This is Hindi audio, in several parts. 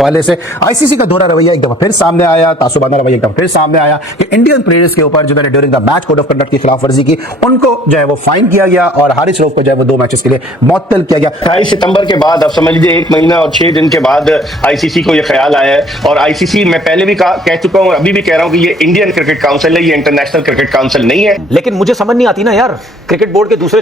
हवाले से आईसीसी का दोहरा रवैया एक दफा फिर सामने आया, तासुबाना रवैया एक दफा फिर सामने आया कि इंडियन प्लेयर्स के ऊपर जिन्होंने during the match code of conduct की खिलाफ वर्जी की उनको जो है वो फाइन किया गया और हारिस रऊफ को जो है वो 2 मैचेस के लिए मुअत्तल किया गया। 28 सितंबर के बाद आप समझ लीजिए 1 महीना और 6 दिन के बाद आईसीसी को ये ख्याल आया है। और आईसीसी मैं पहले भी कह चुका हूं, अभी भी कह रहा हूं कि ये इंडियन क्रिकेट काउंसिल है, ये इंटरनेशनल क्रिकेट काउंसिल नहीं है। लेकिन मुझे समझ नहीं आती ना यार, क्रिकेट बोर्ड के दूसरे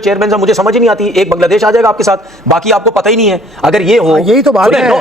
चेयरमैन मुझे समझ ही नहीं आती। एक बांग्लादेश आ जाएगा आपके साथ, बाकी आपको पता ही नहीं है। अगर ये हो, यही तो बात है।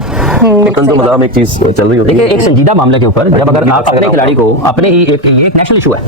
तो मदाम एक चीज चल रही होती है, एक संजीदा मामले के ऊपर जब अगर आप अपने खिलाड़ी को अपने ही एक नेशनल इशू है,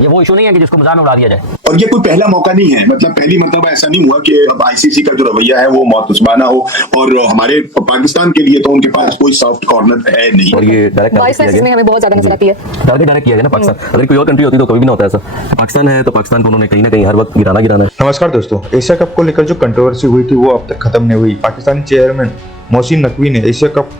ये वो इशू नहीं है कि जिसको मजाक में उड़ा दिया जाए। और ये कोई पहला मौका नहीं है, मतलब पहली मर्तबा ऐसा नहीं हुआ कि अब आईसीसी का जो रवैया है वो मुअत्तसबाना हो। और हमारे पाकिस्तान के लिए तो उनके पास कोई सॉफ्ट कॉर्नर है नहीं। और ये वाइस चांसलर में हमें बहुत ज्यादा नजर आती है। डायरेक्ट किया गया ना पाकिस्तान। अगर कोई और कंट्री होती तो कभी भी ना होता ऐसा। पाकिस्तान है तो पाकिस्तान को उन्होंने कहीं ना कहीं हर वक्त गिराना है। नमस्कार दोस्तों, एशिया कप को लेकर जो कंट्रोवर्सी हुई थी वो अब तक खत्म नहीं हुई। पाकिस्तानी चेयरमैन मोहसिन नकवी ने एशिया कप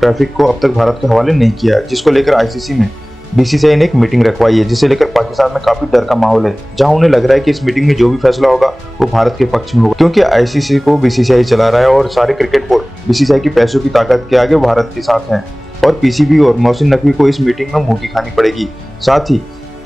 ट्रैफिक को अब तक भारत के हवाले नहीं किया, जिसको लेकर आईसीसी में बीसीसीआई ने एक मीटिंग रखवाई है, जिसे लेकर पाकिस्तान में काफी डर का माहौल है, जहां उन्हें लग रहा है कि इस मीटिंग में जो भी फैसला होगा वो भारत के पक्ष में होगा, क्योंकि आईसीसी को बीसीसीआई चला रहा है और सारे क्रिकेट बोर्ड बीसीसीआई की पैसों की ताकत के आगे भारत के साथ हैं। और पीसीबी और मोहसिन नकवी को इस मीटिंग में मुंह की खानी पड़ेगी। साथ ही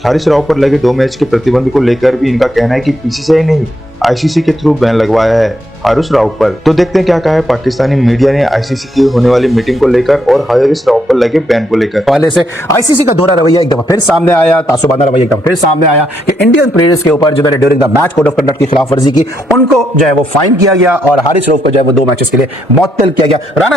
हारिस राव पर लगे 2 मैच के प्रतिबंध को लेकर भी इनका कहना है कि बीसीसीआई ने आईसीसी के थ्रू बैन लगवाया है हारिस राव पर। तो देखते हैं क्या कहा है पाकिस्तानी मीडिया ने आईसीसी की होने वाली मीटिंग को लेकर और हारिस राव पर लगे बैन को लेकर। हवाले से आईसीसी का दोहरा रवैया एक दफा फिर सामने आया, तासुबाना रवैया एक दफा फिर सामने आया कि इंडियन प्लेयर्स के ऊपर जिन्होंने during the match code of conduct की खिलाफ वर्जी की उनको जो है वो फाइन किया गया और हारिस रऊफ को जो है वो 2 मैचेस के लिए मुअत्तल किया गया। राना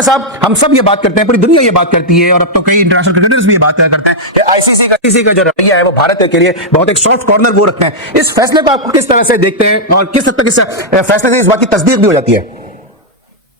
साहब, हम सब ये बात करते हैं, पूरी दुनिया ये बात करती है और अब तो कई इंटरनेशनल क्रिकेटर्स भी ये बात करते हैं कि आईसीसी का जो रवैया है वो भारत के लिए बहुत एक सॉफ्ट कॉर्नर वो रखते हैं। इस फैसले को आप किस तरह से देखते हैं और किस हद तक इस फैसले से इस बात की तस्दीक भी हो जाती है?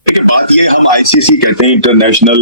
लेकिन बात ये, हम आईसीसी कहते हैं इंटरनेशनल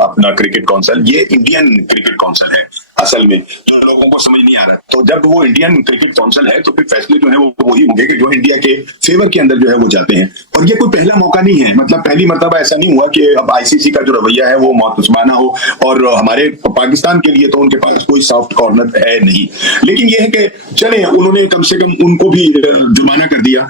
अपना क्रिकेट काउंसिल, ये इंडियन क्रिकेट काउंसिल है असल में, जो लोगों को समझ नहीं आ रहा। तो जब वो इंडियन क्रिकेट काउंसिल है तो फिर फैसले जो है वो वही होंगे कि जो इंडिया के फेवर के अंदर जो है वो जाते हैं। और ये कोई पहला मौका नहीं है, मतलब पहली मर्तबा ऐसा नहीं हुआ कि अब आईसीसी का जो रवैया है वो मुअत्तसबाना हो। और हमारे पाकिस्तान के लिए तो उनके पास कोई सॉफ्ट कॉर्नर है नहीं। लेकिन ये है कि चले, उन्होंने कम से कम उनको भी जुर्माना कर दिया,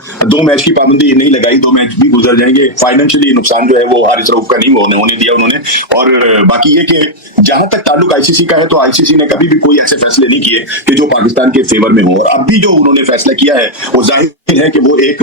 2 मैच की पाबंदी नहीं लगाई, 2 मैच भी गुजर जाएंगे। फाइनेंशियली नुकसान जो है वो हारिस रऊफ का नहीं होने दिया उन्होंने। और बाकी ये कि जहां तक ताल्लुक आईसीसी का है तो आईसीसी ने कभी भी कोई ऐसे फैसले नहीं किए कि जो पाकिस्तान के फेवर में हो। और अब भी जो उन्होंने फैसला किया है वो जाहिर है कि वो एक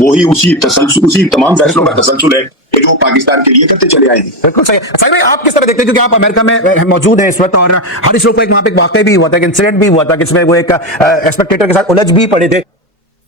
वही उसी तमाम फैसलों का तसलसल है कि जो पाकिस्तान के लिए करते चले आए हैं। बिल्कुल सही। साहिब भाई, आप किस तरह देखते हैं, क्योंकि आप अमेरिका में मौजूद हैं इस वक्त और हारिस रऊफ को एक वहां पे एक वाकया भी हुआ था, एक इंसिडेंट भी हुआ था जिसमें वो एक स्पेक्टेटर के साथ उलझ भी पड़े थे।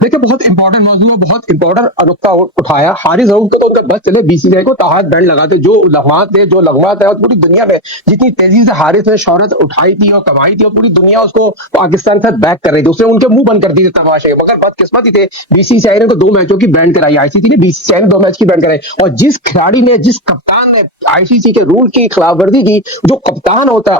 देखिए, बहुत इंपॉर्टेंट मौजूद, बहुत इंपॉर्टेंट नुकता उठाया। हारिस रऊफ को तो उनका बस चले बीसीसीआई को ताहत बैंड लगाते, जो लगमात है और पूरी दुनिया में जितनी तेजी से हारिस ने शोहरत उठाई थी और कमाई थी और पूरी दुनिया उसको पाकिस्तान से बैक कर रही थी, उसने उनके मुंह बंद कर दिए थे तमाशे। मगर बदकिस्मती थे, बीसीसीआई ने 2 मैचों की बैन कराई, आईसीसी ने बीसीसीआई ने 2 मैच की बैन कराई। और जिस खिलाड़ी ने, जिस कप्तान ने आईसीसी के रूल की खिलाफवर्जी की, जो कप्तान होता है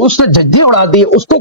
उसने जज्जी उड़ा दी, उसको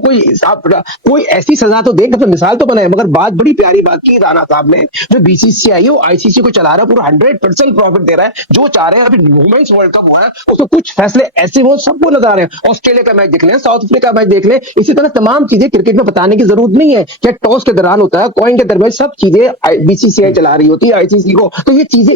कोई ऐसी सजा तो देख, मिसाल तो बनाए। मगर बात, बड़ी प्यारी बात की राना साहब ने, जो बीसीसीआई वो आईसीसी को चला रहा है, पूरा 100% प्रॉफिट दे रहा है, जो चाह रहे हैं। अभी वुमेन्स वर्ल्ड कप हुआ है, उसको कुछ फैसले ऐसे वो सबको नजर आ रहे हैं। ऑस्ट्रेलिया का मैच देख लें, साउथ अफ्रीका का मैच देख लें, इसी तरह तमाम चीजें क्रिकेट में बताने की जरूरत नहीं है। क्या टॉस के दौरान होता है, कॉइन के दरमियान, सब चीजें बीसीसीआई चला रही होती है आईसीसी को। तो ये चीजें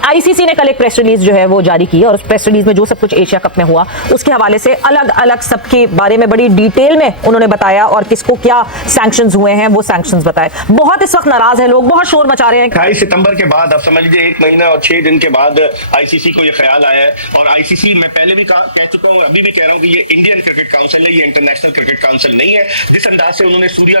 आईसीसी ने कल एक प्रेस रिलीज जो है वो जारी की और उस प्रेस रिलीज में जो सब कुछ एशिया कप में हुआ उसके हवाले से अलग अलग सबके बारे में बड़ी डिटेल में उन्होंने बताया और किसको क्या सैंक्शंस हुए हैं वो सैंक्शंस बताए। बहुत इस वक्त नाराज है लोग, बहुत शोर मचा रहे हैं। 28 सितंबर के बाद आप समझ लीजिए 1 महीना और 6 दिन के बाद आईसीसी को ये ख्याल आया है। और आईसीसी, मैं पहले भी कह चुका हूं, अभी भी कह रहा हूं कि ये इंडियन क्रिकेट काउंसिल है, ये इंटरनेशनल क्रिकेट काउंसिल नहीं है। इस अंदाज से उन्होंने सूर्या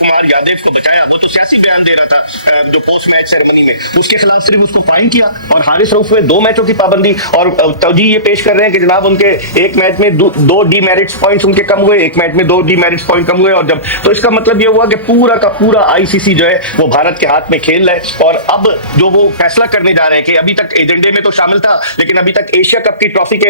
कुमार यादव को बचाया। वो तो सियासी बयान दे रहा था जो पोस्ट मैच सेरेमनी में, उसके खिलाफ सिर्फ उसको फाइन किया। और हारिस रऊफ में 2 मैचों की पाबंदी और तवजीह ये पेश कर रहे हैं कि जनाब उनके एक मैच में 2 डीमेरिट्स पॉइंट्स उनके कम हुए, एक मैच में 2 डीमेरिट्स पॉइंट कम हुए। और जब तो इसका मतलब ये हुआ कि पूरा का पूरा आईसीसी जो है वो भारत के हाथ में खेल रहा है। और अब जो वो फैसला करने जा रहे हैं कि अभी तक एजेंडे में तो शामिल था, लेकिन अभी तक एशिया कप की ट्रॉफी के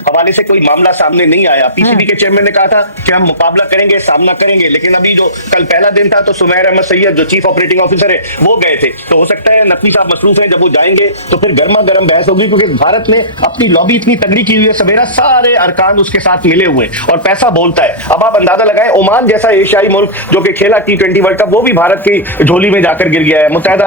हवाले से कोई मामला सामने नहीं आया। पीसीबी के चेयरमैन ने कहा था कि हम मुकाबला करेंगे, सामना करेंगे, लेकिन अभी जो कल पहला दिन था तो सुमैर अहमद सैयद जो चीफ ऑपरेटिंग ऑफिसर है वो गए थे। तो हो सकता है नकवी साहब मसरूफ है, जब वो जाएंगे तो फिर गर्मा गर्म बहस होगी, क्योंकि भारत ने अपनी लॉबी इतनी तगड़ी की हुई है, सवेरा सारे अरकान उसके साथ मिले हुए और पैसा बोलता है। अब आप अंदाजा लगाएं, ओमान जैसा एशियाई मुल्क जो कि खेला T20 T20 वर्ल्ड कप वो भी भारत की झोली में जाकर गिर गया है। मुत्तहिदा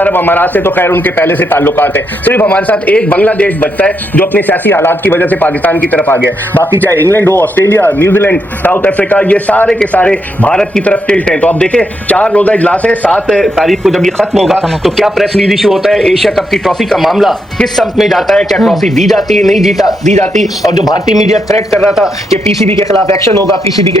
अरब अमारात से तो खैर उनके पहले से ताल्लुकात है, सिर्फ हमारे साथ एक बांग्लादेश बचता है जो अपने सियासी हालात की वजह से पाकिस्तान की तरफ आ गया। बाकी चाहे इंग्लैंड हो, ऑस्ट्रेलिया, न्यूजीलैंड, साउथ अफ्रीका, ये सारे के सारे भारत की तरफ टिल्ट हैं। तो अब देखें 4 रोजा इजलास है, 7 तारीख को जब ये खत्म होगा तो क्या प्रेस रिलीज इशू होता है, एशिया कप की ट्रॉफी का मामला किस सब्त में जाता है, क्या ट्रॉफी दी जाती है, नहीं दी जाती। और जो भारतीय मीडिया थ्रेट कर रहा था कि पीसीबी के खिलाफ एक्शन होगा, पीसीबी के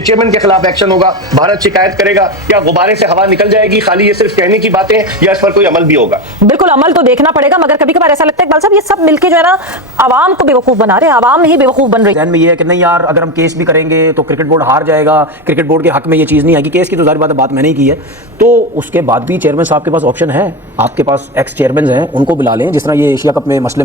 चेयरमैन के खिलाफ एक्शन होगा, भारत शिकायत करेगा, क्या गुब्बारे से हवा निकल जाएगी, खाली ये सिर्फ कहने की बातें, या इस पर कोई अमल भी होगा? बिल्कुल अमल तो देखना पड़ेगा, मगर कभी कभार ऐसा लगता है इकबाल साहब ये सब मिलके जो है ना आवाम को बेवकूफ बना रहे हैं, आवाम ही बेवकूफ बन रही है। ध्यान में ये है कि नहीं यार, अगर हम केस भी करेंगे तो क्रिकेट बोर्ड हार जाएगा, क्रिकेट बोर्ड के हक में ये चीज़ नहीं आएगी। केस की तो जाहिर बात मैंने ही की है, तो उसके बाद भी चेयरमैन साहब के पास ऑप्शन है, आपके पास एक्स चेयरमैन हैं, उनको बुला लें। जिस तरह ये एशिया कप में मसले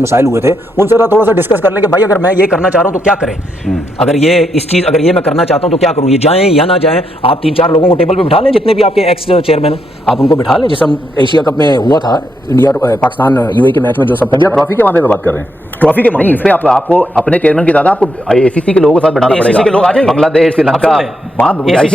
मसाइल हुए थे, उनसे थोड़ा सा डिस्कस कर लें कि भाई अगर मैं ये करना चाह रहा हूँ तो क्या करें, अगर ये मैं करना चाहता हूँ तो क्या करूँ, ये जाएं या ना जाएं। आप 3-4 लोगों को टेबल पे बिठा लें, जितने भी आपके एक्स चेयरमैन हैं आप उनको बिठा लें। जैसे हम एशिया कप में हुआ था इंडिया और पाकिस्तान यूएई के मैच में, जो सब ट्रॉफी के मामले में बात कर रहे हैं, ट्रॉफी के नहीं, इस पे आपको अपने चेयरमैन की ज्यादा आपको आईसीसी के लोगों के साथ बनाना पड़ेगा। आईसीसी के लोग आ जाएंगे, बांग्लादेश, श्रीलंका,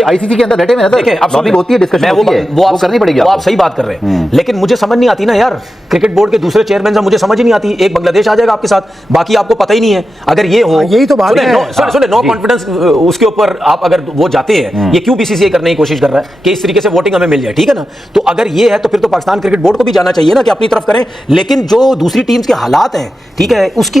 आईसीसी के अंदर बैठे में लॉबी होती है, डिस्कशन होती है, वो करनी पड़ेगी। वो आप सही बात कर रहे हैं, लेकिन मुझे समझ नहीं आती ना यार, क्रिकेट बोर्ड के दूसरे चेयरमैन मुझे समझ ही नहीं आती। एक बांग्लादेश आ जाएगा आपके साथ, बाकी आपको पता ही नहीं है। अगर ये हो, यही तो बात है। सुने नो कॉन्फिडेंस उसके ऊपर आप अगर वो जाते हैं, ये क्यों बीसीसीआई करने की कोशिश कर रहा है कि इस तरीके से वोटिंग हमें मिल जाए, ठीक है ना। तो अगर ये है तो फिर तो पाकिस्तान क्रिकेट बोर्ड को भी जाना चाहिए ना कि अपनी तरफ करें। लेकिन जो दूसरी टीम्स के हालात हैं, ठीक है, उसकी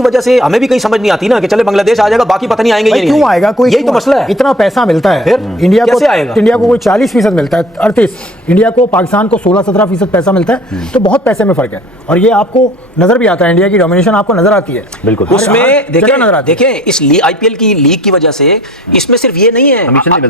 वजह से हमें भी कहीं समझ नहीं आती ना कि चले बांग्लादेश आ जाएगा, बाकी पता नहीं आएंगे क्यों आएगा, कोई यही तो मसला है। इतना पैसा मिलता है इंडिया को, इंडिया को कोई 40% मिलता है, 38, इंडिया को, पाकिस्तान को 16-17% पैसा मिलता है, तो बहुत पैसे में फर्क है। और ये आपको नजर भी आता है, इंडिया की डोमिनेशन आपको नजर आती है बिल्कुल। उसमें देखें इस आईपीएल की लीग की वजह से इसमें सिर्फ ये नहीं है,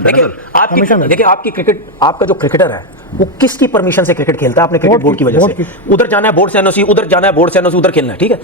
देखिए आपकी क्रिकेट, आपका जो क्रिकेटर है वो किसकी परमिशन से क्रिकेट खेलता है, आपने क्रिकेट बोर्ड की वजह से। उधर जाना है बोर्ड से एनओसी, उधर जाना है बोर्ड से एनओसी, उधर खेलना है, ठीक है।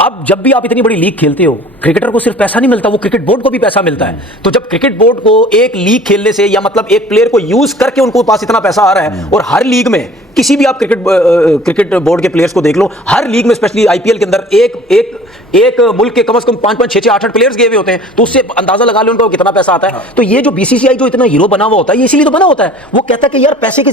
अब जब भी आप इतनी बड़ी लीग खेलते हो, क्रिकेटर को सिर्फ पैसा नहीं मिलता, वो क्रिकेट बोर्ड को भी पैसा मिलता है। तो जब क्रिकेट बोर्ड को एक लीग खेलने से, या मतलब एक प्लेयर को यूज करके उनको पास इतना पैसा आ रहा है, और हर लीग में किसी भी आप क्रिकेट बोर्ड के प्लेयर्स को देख लो, हर लीग में स्पेशली आईपीएल के अंदर एक मुल्क के कम से कम 5-5, 6-6, 8-8 प्लेयर्स गए हुए होते हैं, तो उससे अंदाजा लगा लो उनको कितना पैसा आता है। तो ये जो बीसीसीआई जो इतना हीरो बना हुआ होता है, ये इसीलिए तो बना होता है, वो कहता है कि यार पैसे के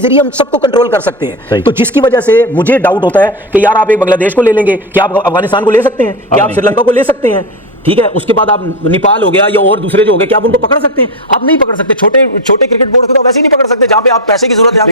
जरिए हम सबको कंट्रोल कर सकते हैं। तो जिसकी वजह से मुझे डाउट होता है कि यार आप एक बांग्लादेश को ले लेंगे, क्या आप अफगानिस्तान को ले सकते हैं, क्या आप श्रीलंका को ले सकते हैं, ठीक है, उसके बाद आप नेपाल हो गया या और दूसरे जो हो गए, क्या आप उनको पकड़ सकते हैं? आप नहीं पकड़ सकते। छोटे क्रिकेट बोर्ड को तो वैसे ही नहीं पकड़ सकते, जहां पे आप पैसे की जरूरत है।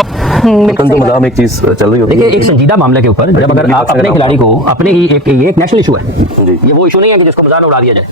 एक चीज चल रही होती देखिए, एक संजीदा मामले के ऊपर जब अगर आप अपने खिलाड़ी को, अपने ही एक नेशनल इशू है, ये वो इशू नहीं है कि जिसको मजाक उड़ा दिया जाए,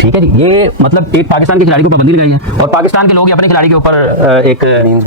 ठीक है जी। ये मतलब एक पाकिस्तान के खिलाड़ी के ऊपर पाबंदी लगाई है, और पाकिस्तान के लोग अपने खिलाड़ी के ऊपर एक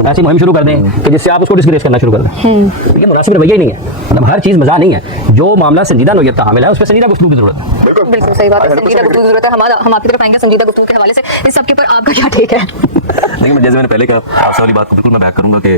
ऐसी मुहिम शुरू कर दें कि जिससे आप उसको डिस्ग्रेस करना शुरू कर दें। ये मुनासिब रवैया ही नहीं है, मतलब हर चीज मजाक नहीं है। जो मामला संजीदा नोयत का हामिल है, उस पर संजीदा गुफ्तगू की जरूरत है। बिल्कुल सही बात है, संजीदा गुफ्तगू की जरूरत है। हम आपकी तरफ आएंगे संजीदा गुफ्तगू के हवाले से। इस सब के ऊपर आपका क्या ठीक है? देखिए, जैसे मैंने पहले कहा, आपसे वाली बात को बिल्कुल मैं बैक करूंगा कि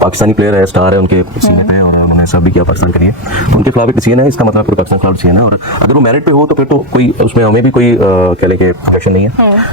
पाकिस्तानी प्लेयर है, स्टार है, उनके सीने पे, और उन्होंने सब भी किया पाकिस्तान के लिए, उनके खिलाफ एक सीन है, इसका मतलब पूरा पाकिस्तान खिलाफ सीन है। और अगर वो मेरिट पे हो तो फिर तो कोई उसमें हमें भी कोई कह लें कि क्वेश्चन नहीं है।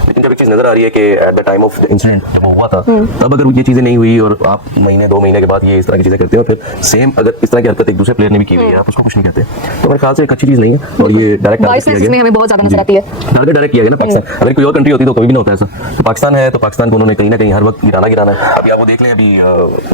लेकिन जब एक चीज नजर आ रही है कि at the time of incident जब वो हुआ था, तब अगर ये चीजें नहीं हुई और आप महीने 2 महीने के बाद ये इस तरह की चीजें करते हो, फिर सेम अगर इस तरह की हरकत एक दूसरे प्लेयर ने भी की हुई है, आप उसको कुछ नहीं कहते, तो मेरे ख्याल से एक अच्छी चीज नहीं है। और ये डायरेक्ट हमें बहुत ज्यादा नजर आती है, डायरेक्ट किया गया ना पाकिस्तान। अगर कोई और कंट्री होती तो कभी भी नहीं होता ऐसा। तो पाकिस्तान है तो पाकिस्तान को उन्होंने कहीं ना कहीं हर वक्त गिराना है। अभी आप वो देख लें, अभी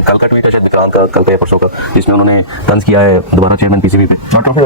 कल का ट्वीट है शायद विक्रांत का, कल का या परसों का, जिसमें उन्होंने तंज किया है दोबारा चेयरमैन पीसीबी पे,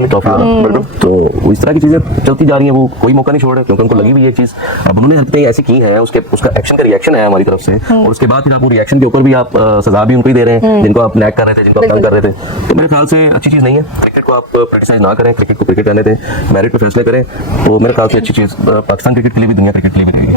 ट्रॉफी वाला। तो इस तरह की चीजें चलती जा रही हैं, वो कोई मौका नहीं छोड़ रहे, क्योंकि उनको लगी हुई है चीज। अब उन्होंने हरकतें ऐसी की हैं, उसका एक्शन का रिएक्शन है हमारी तरफ से, और उसके बाद फिर आप वो रिएक्शन के ऊपर भी आप सजा भी उनको ही दे रहे हैं, जिनको आप नैक कर रहे थे, जिनको आप तंग कर रहे थे। तो मेरे ख्याल से अच्छी चीज नहीं है। क्रिकेट को आप क्रिटिसाइज ना करें, क्रिकेट को क्रिकेट रहने दें, मेरिट पे फैसले करें, तो मेरे ख्याल से अच्छी चीज पाकिस्तान क्रिकेट के लिए भी, दुनिया क्रिकेट के लिए भी।